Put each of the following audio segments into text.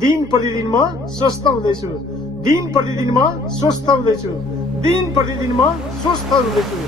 दिन प्रतिदिन म स्वस्थ हुँदैछु, दिन प्रतिदिन म स्वस्थ हुँदैछु, दिन प्रतिदिन म स्वस्थ हुँदैछु,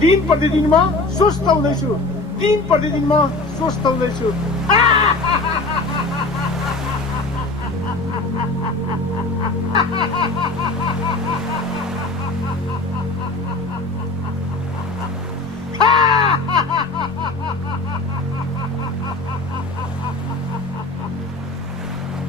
दिन प्रतिदिन म स्वस्थ हुँदैछु, दिन प्रतिदिन म स्वस्थ हुँदैछु।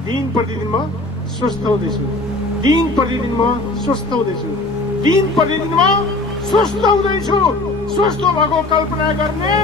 दिन प्रतिदिन म स्वस्थ हुँदैछु, दिन प्रतिदिन म स्वस्थ हुँदैछु, दिन प्रतिदिन म स्वस्थ हुँदैछु। स्वस्थ भएको कल्पना गर्ने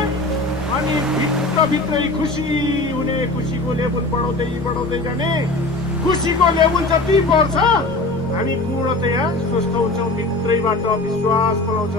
अनि भित्रभित्रै खुसी हुने, खुसीको लेभल बढाउँदै बढाउँदै जाने। खुसीको लेभल जति बढ्छ हामी पूर्णतया स्वस्थ हुन्छौँ, भित्रैबाट विश्वास पलाउँछ,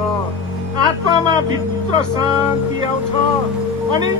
आत्मामा भित्र शान्ति आउँछ अनि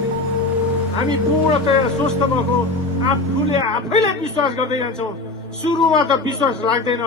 हामी पूर्णतया स्वस्थ भएको आफूले आफैलाई विश्वास गर्दै जान्छौँ। सुरुमा त विश्वास लाग्दैन,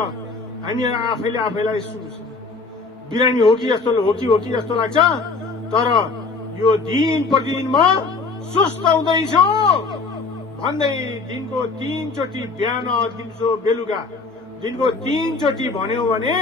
हामी आफैले आफैलाई बिरामी हो कि जस्तो लाग्छ, तर यो दिन प्रतिदिन म स्वस्थ हुँदैछु भन्दै दिनको 3 चोटि बिहान दिउँसो बेलुका दिनको 3 चोटि भन्यो भने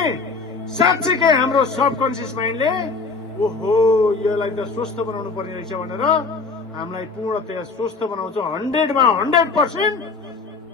साँच्चीकै हाम्रो सबकन्सियस माइन्डले ओहो यसलाई त स्वस्थ बनाउनु पर्ने रहेछ भनेर हामीलाई पूर्णतया स्वस्थ बनाउँछ। 100 मा 100%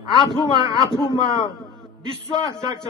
आफूमा विश्वास जाग्छ।